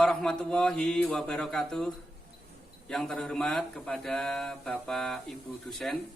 warahmatullahi wabarakatuh. Yang terhormat kepada Bapak Ibu dosen,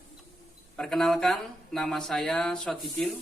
perkenalkan nama saya Sodikin,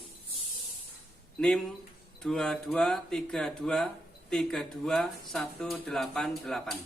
NIM 2232323188.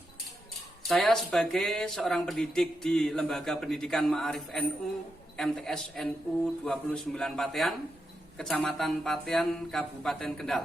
Saya sebagai seorang pendidik di Lembaga Pendidikan Ma'arif NU MTS NU 29 Patean, Kecamatan Patean, Kabupaten Kendal.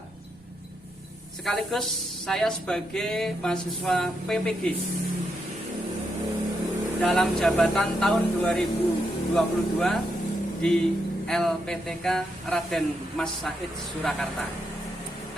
Sekaligus saya sebagai mahasiswa PPG dalam jabatan tahun 2022 di LPTK Raden Mas Said Surakarta.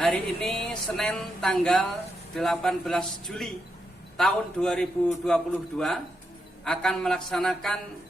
Hari ini Senin tanggal 18 Juli tahun 2022 akan melaksanakan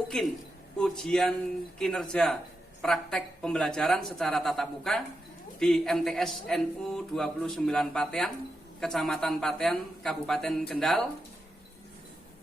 UKIN, ujian kinerja praktek pembelajaran secara tatap muka di MTS NU 29 Patean, Kecamatan Patean, Kabupaten Kendal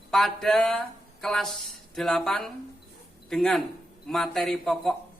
pada kelas 8 dengan materi pokok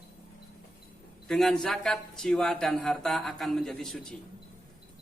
dengan zakat jiwa dan harta akan menjadi suci.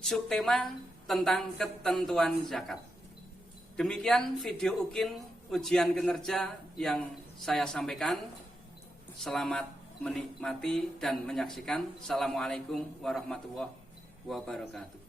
Subtema tentang ketentuan zakat. Demikian video UKIN ujian kinerja yang saya sampaikan. Selamat menikmati dan menyaksikan. Assalamualaikum warahmatullahi wabarakatuh.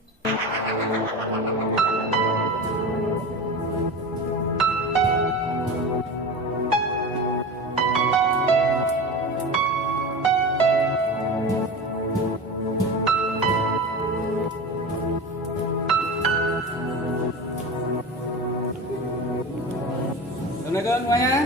Assalamualaikum semuanya.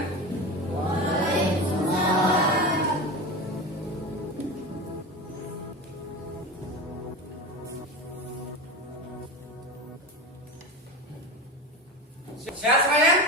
Sehat semuanya?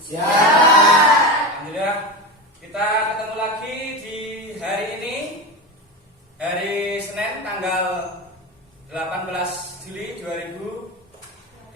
Sehat. Alhamdulillah. Kita ketemu lagi di hari ini, hari Senin tanggal 18 Juli 2022.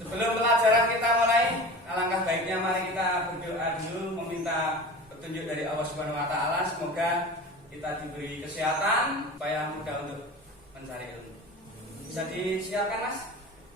Sebelum pelajaran kita mulai, alangkah baiknya mari kita berdoa dulu meminta petunjuk dari Allah Subhanahu wa taala. Semoga kita diberi kesehatan supaya mudah untuk mencari ilmu. Bisa disiapkan, Mas?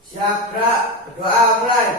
Siap, Bra. Berdoa mulai.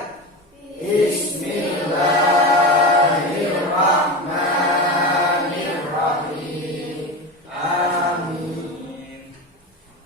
Bismillahirrahmanirrahim. Amin.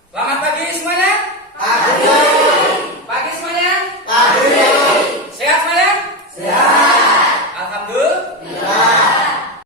Selamat pagi semuanya. Pagi. Pagi semuanya. Pagi. Sehat semuanya? Sehat. Alhamdulillah.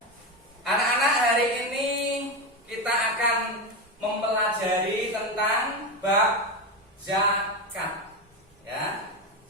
Anak-anak, hari ini kita akan mempelajari tentang bab zakat. Ya.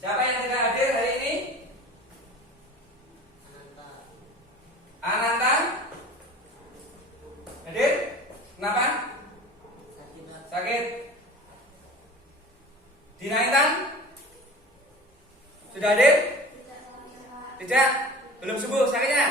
Siapa yang tidak hadir hari ini? Ananta. Hadir? Kenapa? Sakit. Dina Intan? Sudah hadir? Tidak? Belum subuh sakitnya?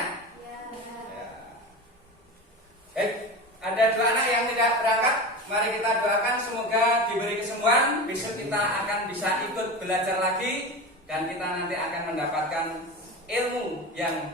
Ada dua anak yang tidak berangkat. Mari kita doakan semoga diberi kesembuhan. Besok kita akan bisa ikut belajar lagi dan kita nanti akan mendapatkan ilmu yang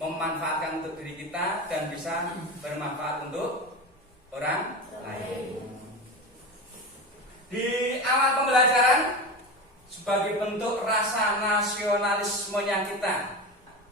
memanfaatkan untuk diri kita dan bisa bermanfaat untuk orang lain. Di awal pembelajaran, sebagai bentuk rasa nasionalismenya kita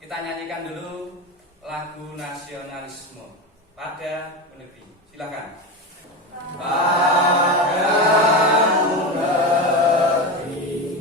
nyanyikan dulu lagu nasionalisme pada negeri. Silakan. Padamu negeri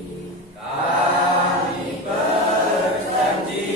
kami berjanji,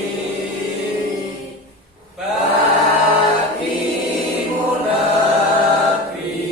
bagimu negeri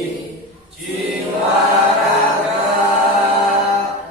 jiwa raga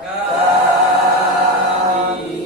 kami.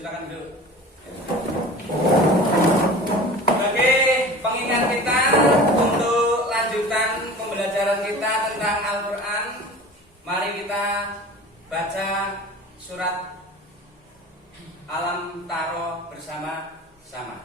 Silakan duduk. Sebagai pengingat kita untuk lanjutan pembelajaran kita tentang Al-Quran, mari kita baca surat Alam Taro bersama-sama.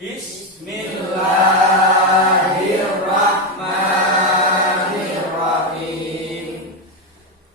Bismillahirrahmanirrahim.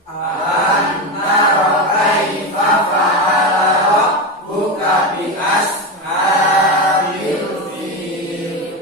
Alam taro kaifa fa'ala rabbuka bi ashabil fil.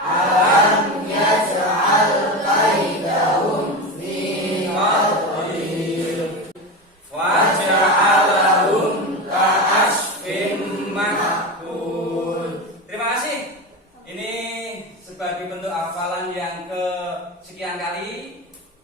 Alam yaj'al kaidahu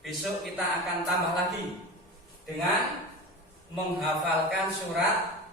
besok kita akan tambah lagi dengan menghafalkan surat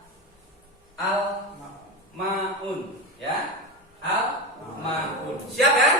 Al-Maun, ya. Al-Maun. Siap ya?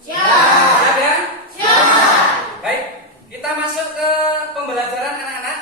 Siap ya? Siap. Baik, kita masuk ke pembelajaran anak-anak,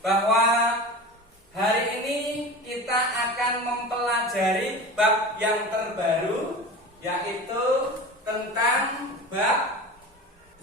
bahwa hari ini kita akan mempelajari bab yang terbaru, yaitu tentang bab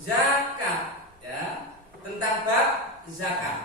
zakat, ya, tentang bab zakat.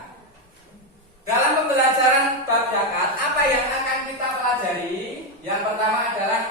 Dalam pembelajaran bab zakat, apa yang akan kita pelajari? Yang pertama adalah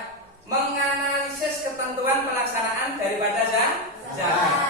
menganalisis ketentuan pelaksanaan daripada zakat.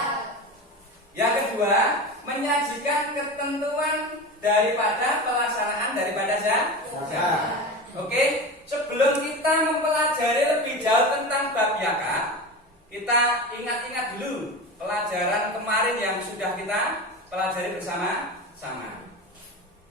Yang kedua, menyajikan ketentuan daripada pelaksanaan daripada zakat. Oke, sebelum kita mempelajari lebih jauh tentang bab zakat, kita ingat-ingat dulu pelajaran kemarin yang sudah kita pelajari bersama-sama,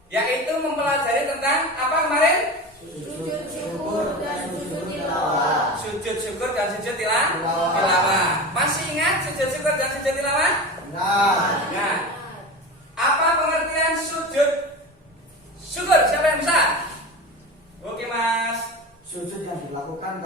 yaitu mempelajari tentang apa kemarin? Sujud syukur dan sujud tilawah. Sujud syukur dan sujud tilawah. Masih ingat sujud syukur dan sujud tilawah? Nah, apa pengertian sujud syukur? Siapa yang bisa? Oke, Mas. Sujud yang dilakukan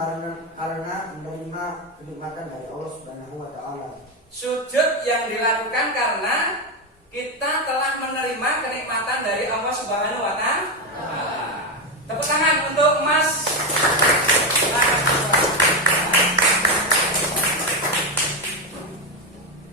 karena menerima kenikmatan dari Allah Subhanahu wa taala. Sujud yang dilakukan karena kita telah menerima kenikmatan dari Allah Subhanahu wa taala. Tepuk tangan untuk Mas.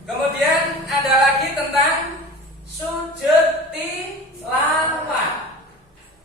Kemudian ada lagi tentang sujud tilawah.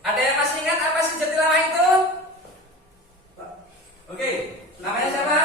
Ada yang masih ingat apa sujud tilawah itu? Oke, namanya siapa?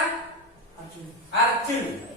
Arjun.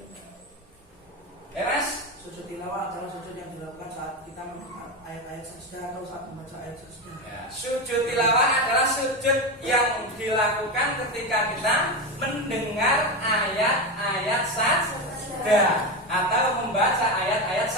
Mas? Sujud tilawah adalah sujud yang dilakukan saat kita mendengar ayat-ayat sajdah atau saat membaca ayat sajdah. Ya, sujud tilawah adalah sujud yang dilakukan ketika kita mendengar ayat-ayat sajdah atau membaca ayat-ayat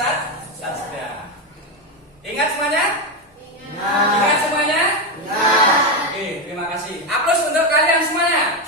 sajdah. Ingat semuanya? Ingat semuanya? Oke, terima kasih. Aplaus untuk kalian semuanya.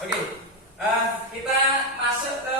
Oke, kita masuk ke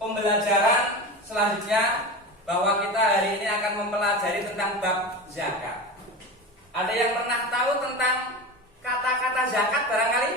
pembelajaran selanjutnya, bahwa kita hari ini akan mempelajari tentang bab zakat. Ada yang pernah tahu tentang kata-kata zakat barangkali?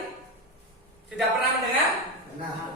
Sudah pernah mendengar?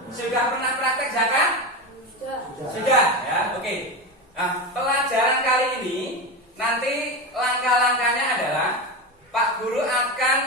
Sudah pernah praktek zakat? Sudah, ya, oke. Nah, pelajaran kali ini nanti langkah-langkahnya adalah Pak Guru akan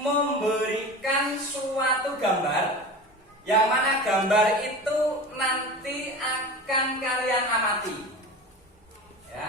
memberikan suatu gambar, yang mana gambar itu nanti akan kalian amati, ya.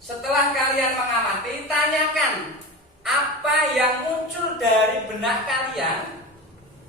Setelah kalian mengamati, tanyakan apa yang muncul dari benak kalian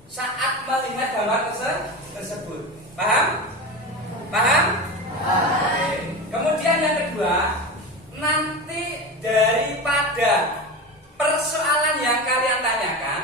saat melihat gambar tersebut. Paham? Paham? Kemudian yang kedua, nanti daripada persoalan yang kalian tanyakan,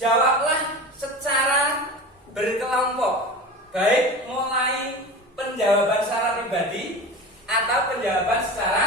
jawablah secara berkelompok, baik mulai penjawaban secara pribadi atau penjawaban secara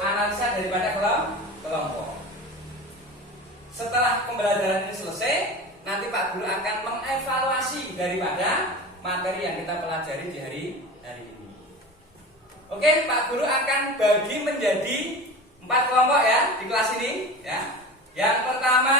analisa daripada kelompok. Setelah pembelajaran ini selesai, nanti Pak Guru akan mengevaluasi daripada materi yang kita pelajari di hari ini. Oke, Pak Guru akan bagi menjadi 4 kelompok ya di kelas ini, ya. Yang pertama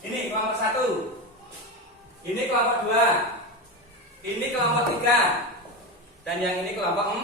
ini kelompok 1, ini kelompok 2, ini kelompok 3, dan yang ini kelompok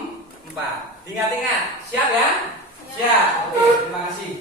4. Ingat-ingat, siap ya? Siap. Oke, terima kasih.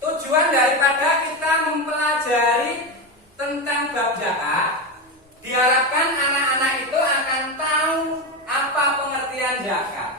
Tujuan daripada kita mempelajari tentang bab zakat, diharapkan anak-anak itu akan tahu apa pengertian zakat.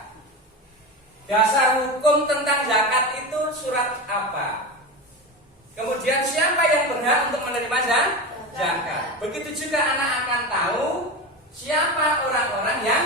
Dasar hukum tentang zakat itu surat apa? Kemudian siapa yang berhak untuk menerima zakat? Begitu juga anak akan tahu siapa orang-orang yang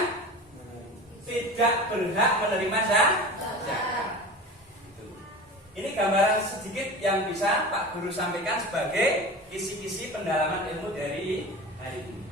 tidak berhak menerima zakat. Ini gambaran sedikit yang bisa Pak Guru sampaikan sebagai kisi-kisi pendalaman ilmu dari hari ini.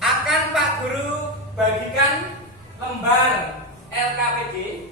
Akan Pak Guru bagikan lembar LKPD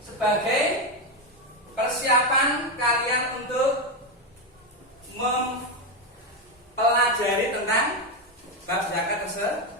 sebagai persiapan kalian untuk mempelajari tentang bab zakat tersebut.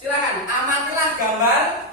Silakan amatilah gambar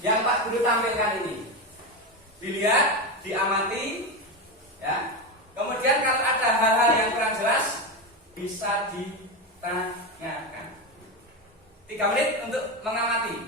yang Pak Guru tampilkan ini. Dilihat, diamati, ya. Kemudian kalau ada hal-hal yang kurang jelas bisa ditanyakan. 3 menit untuk mengamati.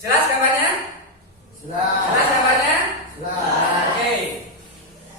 Jelas gambarnya? Jelas. Jelas gambarnya? Jelas. Oke.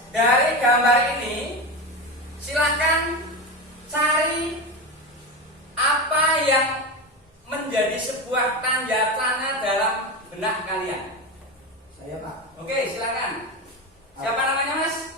Dari gambar ini silakan cari apa yang menjadi sebuah tanda tanya dalam benak kalian. Saya Pak. Oke, silakan. Siapa namanya, Mas?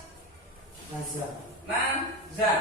Nazar. Naza.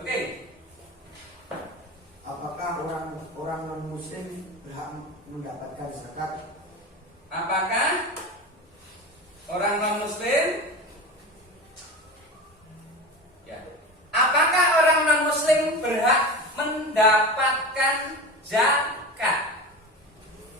Oke. Apakah orang non muslim berhak mendapatkan zakat? Apakah orang non muslim? Ya. Apakah orang non muslim berhak mendapatkan zakat?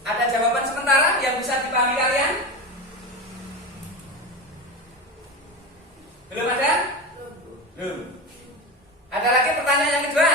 Ada jawaban sementara yang bisa dipahami kalian? Belum ada? Belum. Ada lagi pertanyaan yang kedua?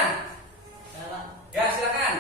Ya, Pak. Ya, silakan.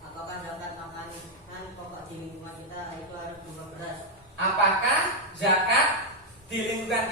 Apakah zakat makanan pokok di lingkungan kita itu harus berupa beras? Apakah zakat di lingkungan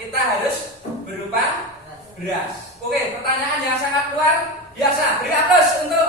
kita harus berupa beras? Oke, pertanyaan yang sangat luar biasa. Beri aplaus untuk.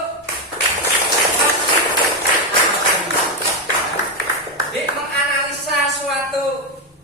Jadi menganalisa suatu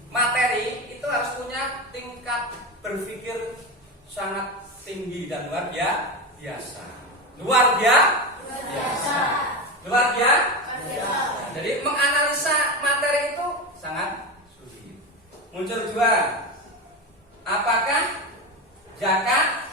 materi itu harus punya tingkat berpikir sangat tinggi dan luar biasa. Luar biasa. Luar biasa. Jadi menganalisa materi itu sangat sulit. Muncul dua. Apakah zakat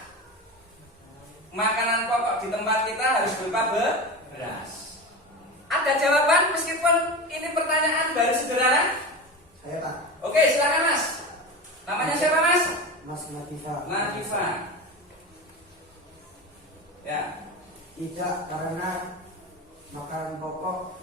makanan pokok di tempat kita harus berupa beras? Ada jawaban meskipun ini pertanyaan baru sederhana? Saya Pak. Oke, silakan Mas. Namanya siapa Mas? Mas Latifa. Latifa. Ya. Tidak, karena makanan pokok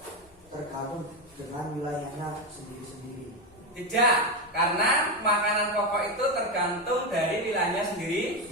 tergantung dengan wilayahnya sendiri-sendiri. Tidak, karena makanan pokok itu tergantung dari wilayahnya sendiri.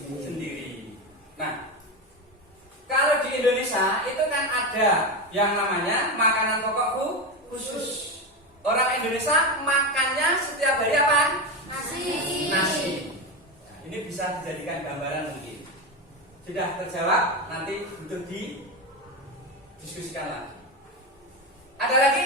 Nah, kalau di Indonesia itu kan ada yang namanya makanan pokok khusus. Orang Indonesia makannya setiap hari apa? Nasi. Nasi. Nah, ini bisa dijadikan gambaran mungkin. Sudah terjawab, nanti butuh didiskusikan lagi. Ada lagi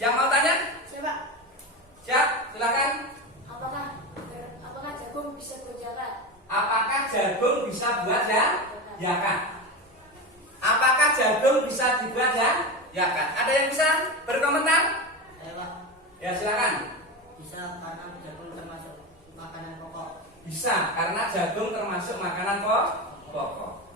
yang mau tanya? Siapa? Siap, silakan. Apakah jagung bisa berzakat? Apakah jagung bisa buat zakat? Apakah jagung bisa dibuat zakat? Ada yang bisa berkomentar? Ya, Pak. Ya, silakan. Bisa karena jagung termasuk makanan pokok. Bisa karena jagung termasuk makanan pokok.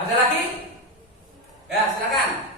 Ada lagi? Ya, silakan.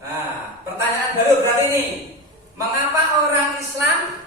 Nah, pertanyaan baru berarti ini. Mengapa orang Islam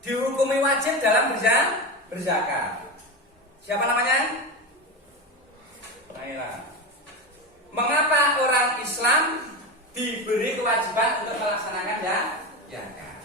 dihukumi wajib dalam berzakat? Siapa namanya? Baiklah. Mengapa orang Islam diberi kewajiban untuk melaksanakan zakat?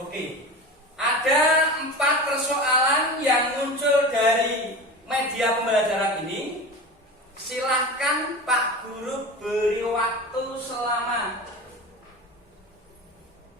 Oke. Ada 4 persoalan yang muncul dari media pembelajaran ini. Silahkan Pak Guru beri waktu selama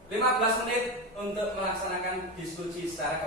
15 menit untuk melaksanakan diskusi secara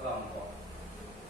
kelompok.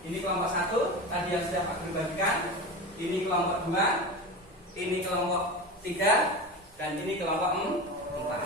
Ini kelompok 1 tadi yang sudah Pak Guru bagikan. Ini kelompok 2, ini kelompok 3, dan ini kelompok 4.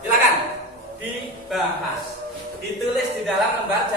Silakan dibahas, ditulis di dalam lembar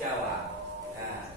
jawab. Nah.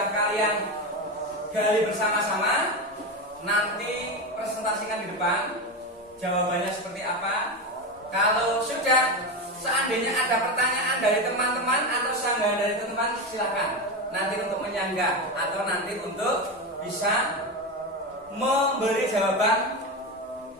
sudah kalian gali bersama-sama, nanti presentasikan di depan jawabannya seperti apa. Kalau sudah, seandainya ada pertanyaan dari teman-teman atau sanggahan dari teman-teman, silakan nanti untuk menyanggah atau nanti untuk bisa memberi jawaban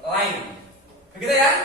lain. Begitu ya?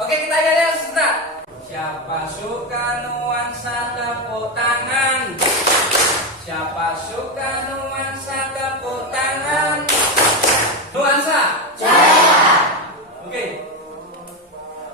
Oke, kita lihat sebentar. Siapa suka nuansa tepuk tangan? Siapa suka nuansa tepuk tangan? Nuansa? Jaya. Oke.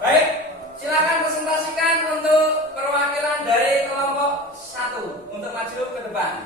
Baik, silakan presentasikan untuk perwakilan dari kelompok 1 untuk maju ke depan.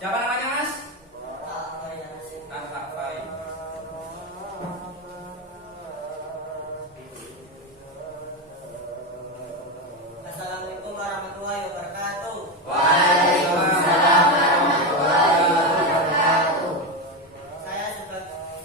Siapa namanya, Mas? Pak Fai. Assalamualaikum warahmatullahi wabarakatuh. Waalaikumsalam warahmatullahi wabarakatuh. Saya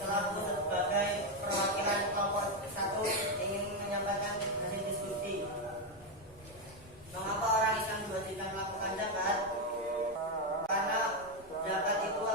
selaku sebagai perwakilan kelompok 1 ingin menyampaikan hasil diskusi. Mengapa orang Islam diwajibkan melakukan zakat? Karena zakat itu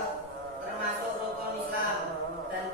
termasuk rukun Islam dan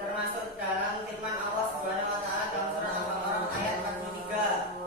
termasuk dalam firman Allah Subhanahu wa taala dalam surat Al-Baqarah ayat 43.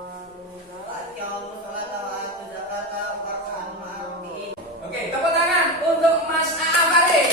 Oke, tepuk tangan untuk Mas Aafari.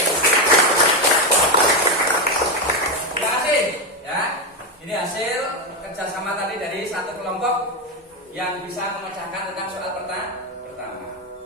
Terima kasih ya. Ini hasil kerjasama tadi dari satu kelompok yang bisa memecahkan tentang soal pertama.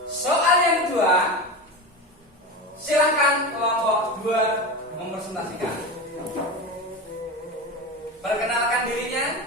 Soal yang kedua, silakan kelompok 2 mempresentasikan. Perkenalkan dirinya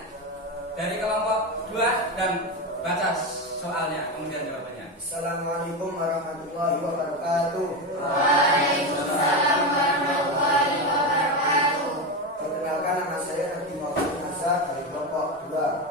dari kelompok 2 dan baca soalnya, kemudian jawabannya. Assalamualaikum warahmatullahi wabarakatuh. Waalaikumsalam warahmatullahi wabarakatuh. Perkenalkan, nama saya Nabi Muhammad Nazar dari kelompok 2.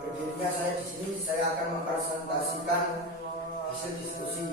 Berdirinya saya di sini, saya akan mempresentasikan hasil diskusi.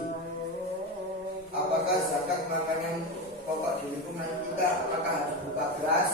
Apakah zakat makanan pokok di lingkungan kita apakah harus berupa beras?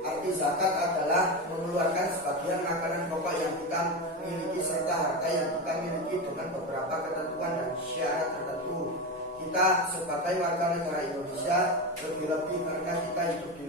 Arti zakat adalah mengeluarkan sebagian makanan pokok yang kita miliki serta harta yang kita miliki dengan beberapa ketentuan dan syarat tertentu. Kita sebagai warga negara Indonesia, lebih-lebih karena kita hidup di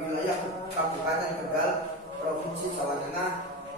wilayah Kabupaten Kendal, Provinsi Jawa Tengah,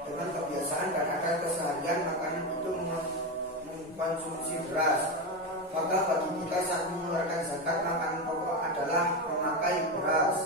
dengan kebiasaan dan agar keseharian makanan itu mengkonsumsi beras. Maka bagi kita saat mengeluarkan zakat makanan pokok adalah memakai beras.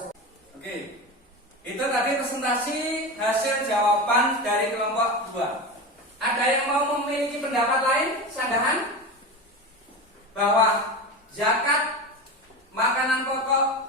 Oke, itu tadi presentasi hasil jawaban dari kelompok 2. Ada yang mau memiliki pendapat lain, sanggahan? Bahwa zakat makanan pokok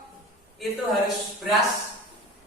itu harus beras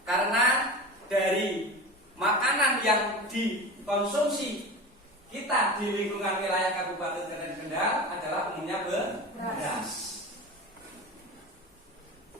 karena dari makanan yang dikonsumsi kita di lingkungan wilayah Kabupaten Kendal adalah umumnya beras.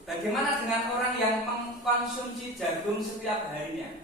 Bagaimana dengan orang yang mengkonsumsi jagung setiap harinya?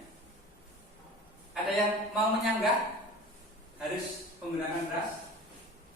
Ada yang mau menyanggah harus menggunakan beras?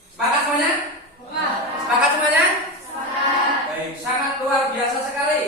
Sepakat semuanya? Sepakat semuanya? Sepakat. Baik, sangat luar biasa sekali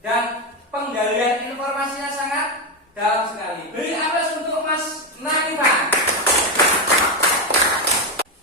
dan penggalian informasinya sangat dalam sekali. Beri aplaus untuk Mas Naifah.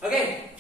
Oke,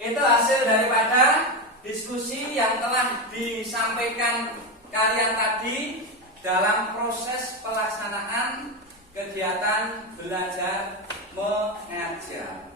itu hasil daripada diskusi yang telah disampaikan kalian tadi dalam proses pelaksanaan kegiatan belajar mengajar.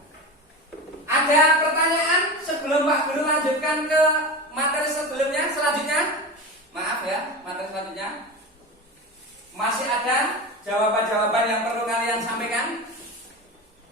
Ada pertanyaan sebelum Pak Guru lanjutkan ke materi selanjutnya? Maaf ya, materi selanjutnya. Masih ada jawaban-jawaban yang perlu kalian sampaikan?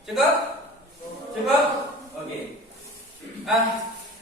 Cukup? Cukup? Oke.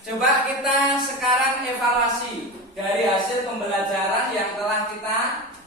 Coba kita sekarang evaluasi dari hasil pembelajaran yang telah kita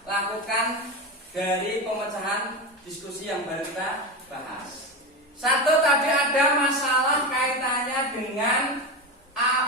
lakukan dari pemecahan diskusi yang baru kita bahas. Satu, tadi ada masalah kaitannya dengan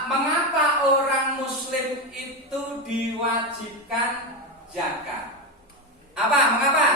mengapa orang Muslim itu diwajibkan zakat. Apa? Mengapa?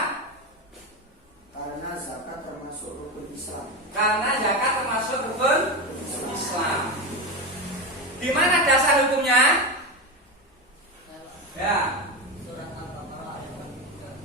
Karena zakat termasuk rukun Islam. Karena zakat termasuk rukun Islam. Di mana dasar hukumnya? Ya.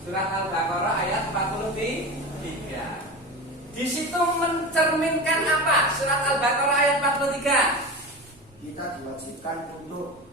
Surat Al-Baqarah ayat 43. 3. Di situ mencerminkan apa? Surat Al-Baqarah ayat 43. Kita diwajibkan untuk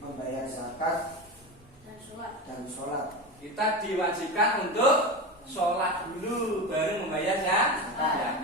membayar zakat dan sholat. Kita diwajibkan untuk sholat dulu baru membayar zakat.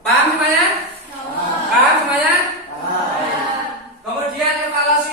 Paham semuanya? Paham semuanya? Kemudian evaluasi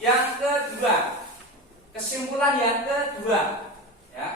yang kedua, kesimpulan yang kedua, ya.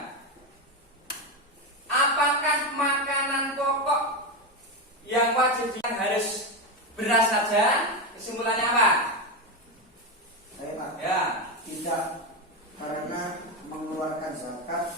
Apakah makanan pokok yang wajib harus beras saja? Kesimpulannya apa? Saya Pak, Ya, tidak, karena mengeluarkan zakat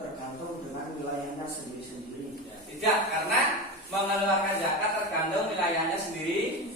tergantung dengan wilayahnya sendiri-sendiri. tidak, karena mengeluarkan zakat tergantung wilayahnya sendiri.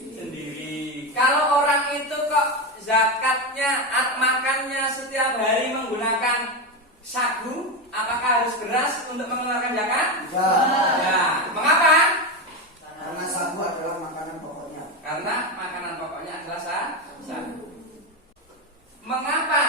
Kalau orang itu kok zakatnya, makannya setiap hari menggunakan sagu, apakah harus beras untuk mengeluarkan zakat? Tidak, Ya, mengapa? karena sagu adalah makanan pokoknya. Karena makanan pokoknya adalah sagu. Mengapa?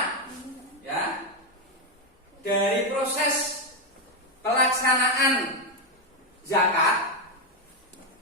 Ya, dari proses pelaksanaan zakat,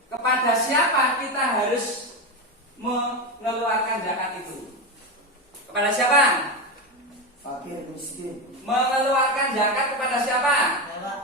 kepada siapa kita harus mengeluarkan zakat itu? Kepada siapa? Fakir miskin. Mengeluarkan zakat kepada siapa? Lewat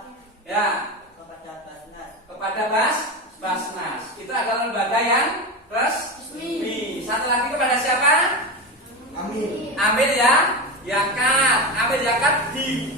Ya, kepada Basnas. kepada Basnas. Itu adalah lembaga yang resmi. Satu lagi kepada siapa? Amin. Ambil ya, zakat. Ambil zakat di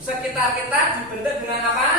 sekitar kita dibentuk dengan apa?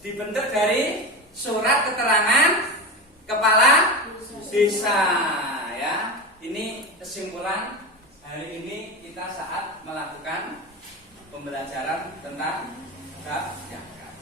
Dibentuk dari surat keterangan kepala desa, ya. Ini kesimpulan hari ini kita saat melakukan pembelajaran tentang zakat.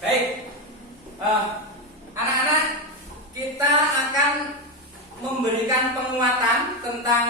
Baik, anak-anak, kita akan memberikan penguatan tentang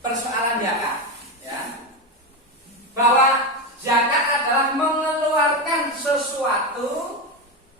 persoalan zakat, ya. Bahwa zakat adalah mengeluarkan sesuatu,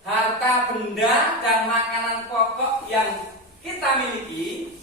harta benda dan makanan pokok yang kita miliki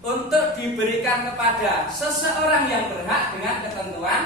untuk diberikan kepada seseorang yang berhak dengan ketentuan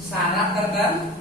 syarat tertentu.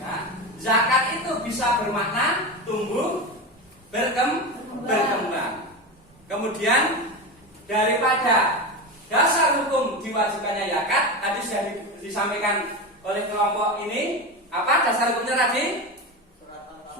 Ya. Zakat itu bisa bermakna tumbuh, berkembang. Kemudian daripada dasar hukum diwajibkannya zakat, tadi sudah disampaikan oleh kelompok ini. Apa dasar hukumnya tadi?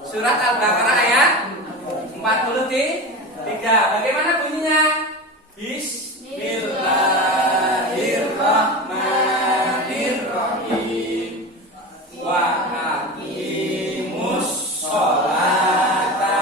Surat Al-Baqarah ayat 43. Bagaimana bunyinya? Bismillahirrahmanirrahim. Wa aqimus sholata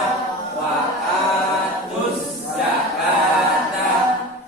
wa atuz zakata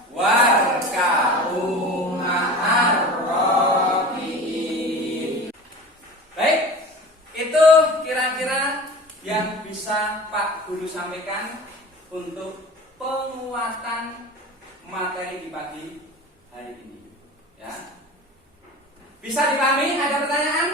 warka'u ma'ar raki'in. Baik, itu kira-kira yang bisa Pak Guru sampaikan untuk penguatan materi di pagi hari ini, ya. Bisa dipahami? Ada pertanyaan?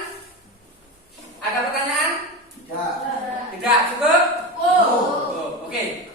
Ada pertanyaan? Tidak. Tidak, cukup? Cukup. Oke.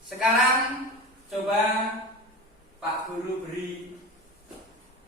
Sekarang coba Pak Guru beri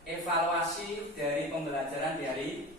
evaluasi dari pembelajaran di hari ini.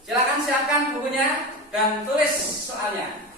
Silakan siapkan bukunya dan tulis soalnya.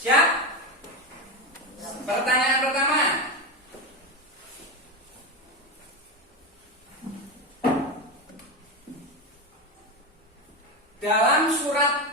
Siap? Pertanyaan pertama. Dalam surat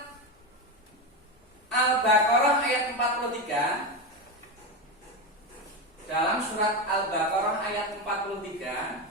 Al-Baqarah ayat 43, dalam surat Al-Baqarah ayat 43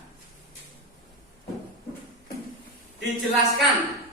dijelaskan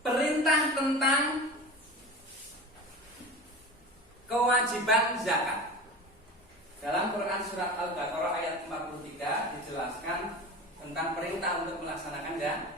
perintah tentang kewajiban zakat. Dalam Quran surat Al-Baqarah ayat 43 dijelaskan tentang perintah untuk melaksanakan zakat.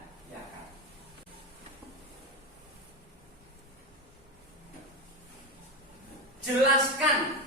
Jelaskan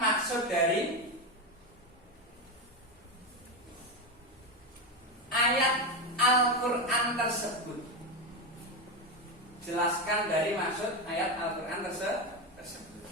maksud dari Al-Quran tersebut. Jelaskan dari maksud ayat Al-Quran tersebut.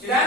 Sudah?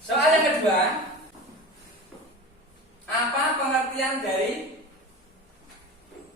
Soal yang kedua, apa pengertian dari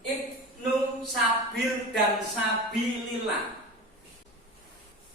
Ibnu Sabil dan Sabilillah?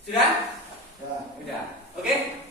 Sudah? Sudah. Oke.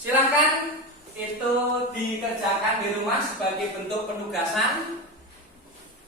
Silakan itu dikerjakan di rumah sebagai bentuk penugasan.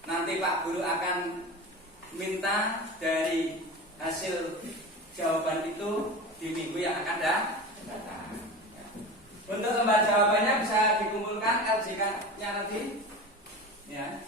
Nanti Pak Guru akan minta dari hasil jawaban itu di minggu yang akan datang. Untuk lembar jawabannya bisa dikumpulkan LJK-nya nanti. Ya.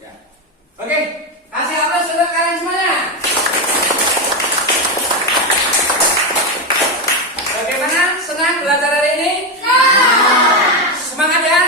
Ya. Oke, kasih aplaus untuk kalian semuanya. Bagaimana? Senang belajar hari ini? Semangat ya?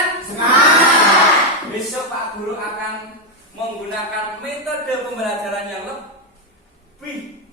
Besok Pak Guru akan menggunakan metode pembelajaran yang lebih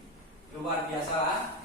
luar biasa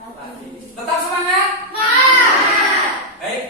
lagi. Tetap semangat? Baik,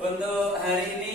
untuk hari ini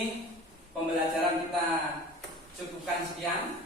pembelajaran kita cukupkan sekian.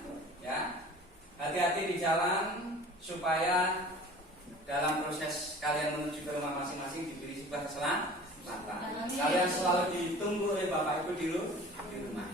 Ya, hati-hati di jalan supaya dalam proses kalian menuju ke rumah masing-masing diberi sebuah keselamatan. Kalian selalu ditunggu oleh Bapak Ibu di rumah.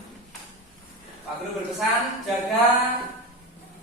Pak Guru berpesan jaga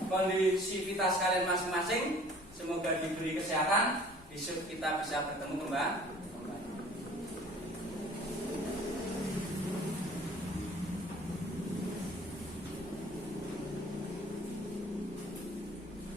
kondisivitas kalian masing-masing. Semoga diberi kesehatan. Besok kita bisa bertemu kembali.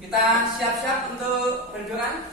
Kita siap-siap untuk berdoa.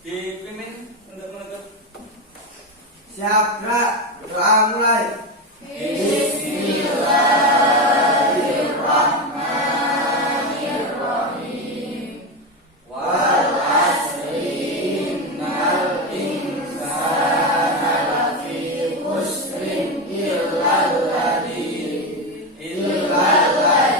Dipimpin untuk menutup. Siap, gerak, doa mulai.